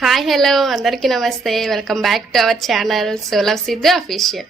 Hi hello అందరికీ నమస్తే. Welcome back to our channel సోలవ్ సిద్ధు అఫీషియల్.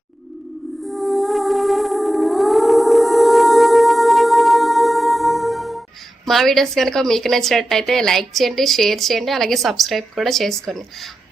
మా వీడియోస్ కనుక మీకు నచ్చినట్టయితే లైక్ చేయండి, షేర్ చేయండి, అలాగే సబ్స్క్రైబ్ కూడా చేసుకోండి.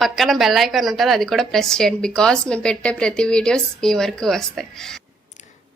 పక్కన బెల్ ఐకాన్ ఉంటుంది, అది కూడా ప్రెస్ చేయండి. బికాస్ మేము పెట్టే ప్రతి వీడియోస్ మీ వరకు వస్తాయి.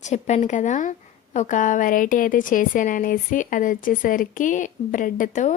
చెప్పాను కదా ఒక వెరైటీ అయితే చేశాను అనేసి, అది వచ్చేసరికి బ్రెడ్తో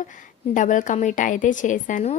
డబుల్ కమీటా అయితే చేశాను.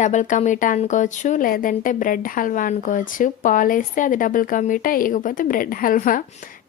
డబుల్ కమీటా అనుకోవచ్చు, లేదంటే బ్రెడ్ హల్వా అనుకోవచ్చు. పాలు వేస్తే అది డబుల్ కమీటా, ఇకపోతే బ్రెడ్ హల్వా.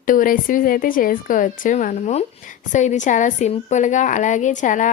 2 రెసిపీస్ అయితే చేసుకోవచ్చు మనము. సో ఇది చాలా సింపుల్గా, అలాగే చాలా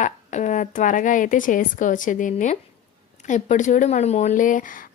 త్వరగా అయితే చేసుకోవచ్చు దీన్ని. ఎప్పుడు చూడు మనం ఓన్లీ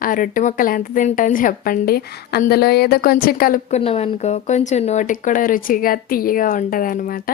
ఆ రొట్టె ముక్కలు ఎంత తింటాం చెప్పండి. అందులో ఏదో కొంచెం కలుపుకున్నాం అనుకో, కొంచెం నోటికి కూడా రుచిగా తీయగా ఉంటుంది అనమాట.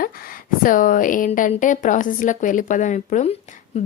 సో ఏంటంటే ప్రాసెస్లోకి వెళ్ళిపోదాం. ఇప్పుడు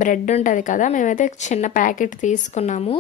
బ్రెడ్ ఉంటుంది కదా, మేమైతే చిన్న ప్యాకెట్ తీసుకున్నాము.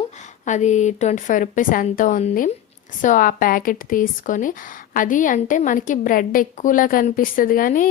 అది 25 రూపీస్ ఎంతో ఉంది. సో ఆ ప్యాకెట్ తీసుకొని, అది అంటే మనకి బ్రెడ్ ఎక్కువలా కనిపిస్తుంది కానీ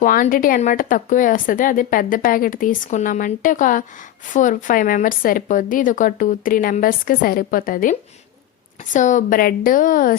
క్వాంటిటీ అనమాట తక్కువే వస్తుంది. అదే పెద్ద ప్యాకెట్ తీసుకున్నామంటే ఒక 4-5 మెంబర్స్ సరిపోద్ది. ఇది ఒక 2-3 మెంబర్స్కి సరిపోతుంది. సో బ్రెడ్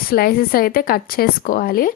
స్లైసెస్ అయితే కట్ చేసుకోవాలి.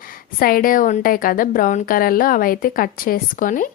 సైడ్ ఉంటాయి కదా బ్రౌన్ కలర్లో, అవి అయితే కట్ చేసుకొని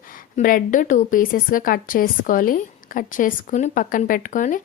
బ్రెడ్ 2 పీసెస్గా కట్ చేసుకోవాలి. కట్ చేసుకుని పక్కన పెట్టుకొని,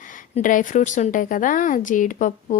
డ్రై ఫ్రూట్స్ ఉంటాయి కదా, జీడిపప్పు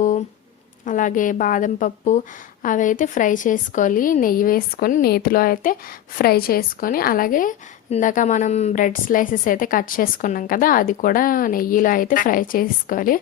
అలాగే బాదం పప్పు, అవి అయితే ఫ్రై చేసుకోవాలి. నెయ్యి వేసుకొని నేతిలో అయితే ఫ్రై చేసుకొని, అలాగే ఇందాక మనం బ్రెడ్ స్లైసెస్ అయితే కట్ చేసుకున్నాం కదా, అది కూడా నెయ్యిలో అయితే ఫ్రై చేసుకోవాలి.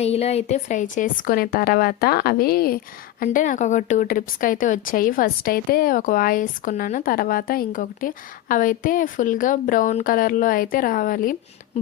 నెయ్యిలో అయితే ఫ్రై చేసుకునే తర్వాత అవి అంటే నాకు ఒక 2 ట్రిప్స్కి అయితే వచ్చాయి. ఫస్ట్ అయితే ఒక వాయి వేసుకున్నాను, తర్వాత ఇంకొకటి. అవైతే ఫుల్గా బ్రౌన్ కలర్లో అయితే రావాలి.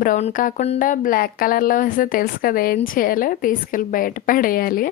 బ్రౌన్ కాకుండా బ్లాక్ కలర్లో వస్తే తెలుసు కదా ఏం చేయాలో, తీసుకెళ్ళి బయట పడేయాలి.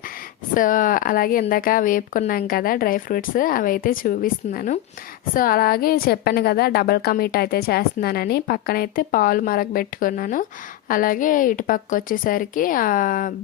సో అలాగే ఇందాక వేపుకున్నాం కదా డ్రై ఫ్రూట్స్, అవి అయితే చూపిస్తున్నాను. సో అలాగే చెప్పాను కదా డబల్ కమీటా అయితే చేస్తున్నానని. పక్కనైతే పాలు మరగబెట్టుకున్నాను. అలాగే ఇటుపక్క వచ్చేసరికి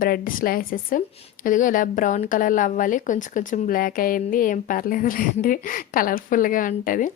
బ్రెడ్ స్లైసెస్, ఇదిగో ఇలా బ్రౌన్ కలర్లో అవ్వాలి. కొంచెం కొంచెం బ్లాక్ అయ్యింది, ఏం పర్లేదులేండి, కలర్ఫుల్గా ఉంటుంది.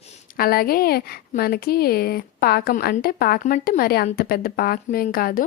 అలాగే మనకి పాకం అంటే మరి అంత పెద్ద పాకం ఏం కాదు.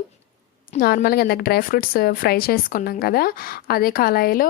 నార్మల్గా ఇందాక డ్రై ఫ్రూట్స్ ఫ్రై చేసుకున్నాం కదా, అదే కళాయిలో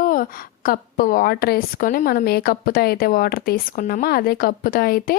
కప్పు వాటర్ వేసుకొని, మనం ఏ కప్పుతో అయితే వాటర్ తీసుకున్నామో అదే కప్పుతో అయితే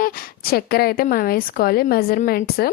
చక్కెర అయితే మనం వేసుకోవాలి. మెజర్మెంట్స్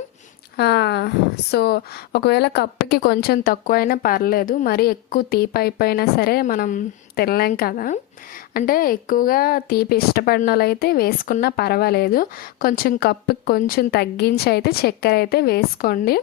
సో ఒకవేళ కప్పుకి కొంచెం తక్కువ అయినా పర్లేదు, మరి ఎక్కువ తీపి అయిపోయినా సరే మనం తినలేం కదా. అంటే ఎక్కువగా తీపి ఇష్టపడిన వాళ్ళు అయితే వేసుకున్నా పర్వాలేదు. కొంచెం కప్పుకి కొంచెం తగ్గించి అయితే చక్కెర అయితే వేసుకోండి.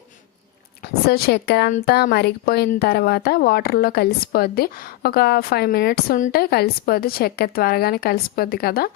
సో చక్కెర అంతా మరిగిపోయిన తర్వాత వాటర్లో కలిసిపోద్ది. ఒక 5 మినిట్స్ ఉంటే కలిసిపోద్ది, చక్కెర త్వరగానే కలిసిపోద్ది కదా.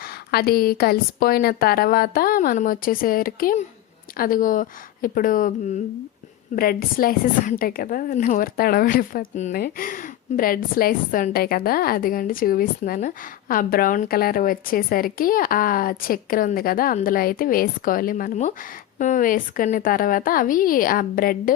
అది కలిసిపోయిన తర్వాత మనం వచ్చేసరికి, అదిగో ఇప్పుడు బ్రెడ్ స్లైసెస్ ఉంటాయి కదా, నోరు తడబడిపోతుంది. బ్రెడ్ స్లైసెస్ ఉంటాయి కదా, అదిగోండి చూపిస్తున్నాను. ఆ బ్రౌన్ కలర్ వచ్చేసరికి ఆ చక్కెర ఉంది కదా అందులో అయితే వేసుకోవాలి మనము. వేసుకున్న తర్వాత అవి ఆ బ్రెడ్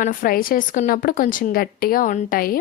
మనం ఫ్రై చేసుకున్నప్పుడు కొంచెం గట్టిగా ఉంటాయి.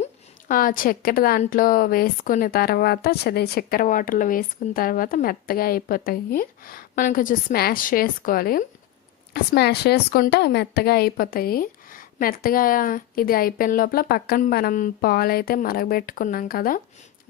ఆ చక్కెర దాంట్లో వేసుకున్న తర్వాత, చక్కెర వాటర్లో వేసుకున్న తర్వాత మెత్తగా అయిపోతాయి. మనం కొంచెం స్మాష్ చేసుకోవాలి. స్మాష్ చేసుకుంటే అవి మెత్తగా అయిపోతాయి. మెత్తగా ఇది అయిపోయిన లోపల పక్కన మనం పాలు అయితే మరగబెట్టుకున్నాం కదా,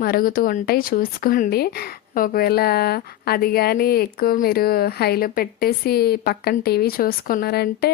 మరుగుతూ ఉంటాయి చూసుకోండి. ఒకవేళ అది కానీ ఎక్కువ మీరు హైలో పెట్టేసి పక్కన టీవీ చూసుకున్నారంటే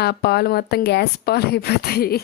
ఆ పాలు మొత్తం గ్యాస్ పాలు అయిపోతాయి,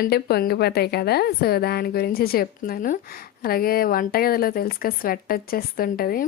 అంటే పొంగిపోతాయి కదా. సో దాని గురించి చెప్తున్నాను. అలాగే వంటగదిలో తెలుసుగా స్వెట్ వచ్చేస్తుంటుంది.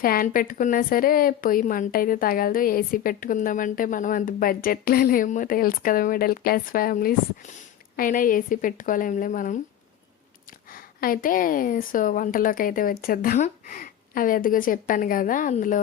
ఫ్యాన్ పెట్టుకున్నా సరే పొయ్యి మంట అయితే తగలదు. ఏసీ పెట్టుకుందామంటే మనం అంత బడ్జెట్లో లేమో, తెలుసు కదా మిడిల్ క్లాస్ ఫ్యామిలీస్, అయినా ఏసీ పెట్టుకోలేంలే మనం అయితే. సో వంటలోకి అయితే వచ్చేద్దాం. అవి ఎదుగో చెప్పాను కదా, అందులో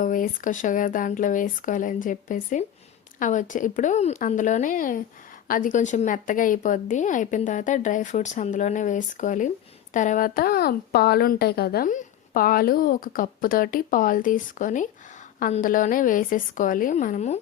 షుగర్ దాంట్లో వేసుకోవాలని చెప్పేసి అవి ఇప్పుడు అందులోనే అది కొంచెం మెత్తగా అయిపోద్ది. అయిపోయిన తర్వాత డ్రై ఫ్రూట్స్ అందులోనే వేసుకోవాలి. తర్వాత పాలు ఉంటాయి కదా, పాలు ఒక కప్పుతోటి పాలు తీసుకొని అందులోనే వేసేసుకోవాలి మనము.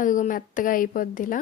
అదిగో మెత్తగా అయిపోద్ది. ఇలా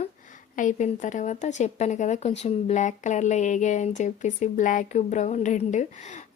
అయిపోయిన తర్వాత చెప్పాను కదా కొంచెం బ్లాక్ కలర్లో ఏగాయని చెప్పేసి, బ్లాక్ బ్రౌన్ 2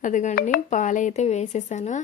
అదిగోండి పాలు అయితే వేసేసాను.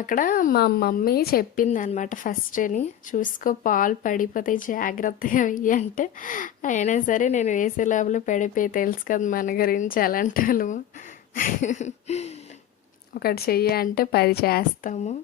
అక్కడ మా మమ్మీ చెప్పింది అనమాట ఫస్ట్ని, చూసుకో పాలు పడిపోతాయి జాగ్రత్తగా వెయ్యి అంటే, అయినా సరే నేను వేసే లోపల పడిపోయి, తెలుసు కదా మన గురించి అలాంటి వాళ్ళము. ఒకటి చెయ్యి అంటే 10 చేస్తాము.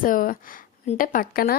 సో అంటే పక్కన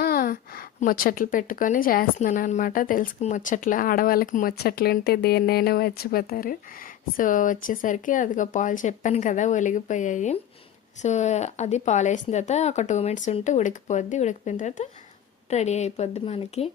ముచ్చట్లు పెట్టుకొని చేస్తున్నాను అనమాట. తెలుసు ముచ్చట్లు, ఆడవాళ్ళకి ముచ్చట్లు ఉంటే దేన్నైనా మర్చిపోతారు. సో వచ్చేసరికి అదిగో పాలు చెప్పాను కదా ఒలిగిపోయాయి. సో అది పాలు వేసిన తర్వాత ఒక 2 మినిట్స్ ఉంటే ఉడికిపోద్ది. ఉడికిపోయిన తర్వాత రెడీ అయిపోద్ది మనకి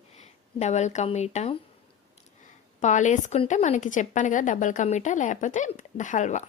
డబల్ కమీటా. పాలు వేసుకుంటే మనకి చెప్పాను కదా డబల్ కమీటా, లేకపోతే halwa.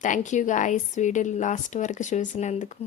Thank you guys video last వరకు చూసినందుకు.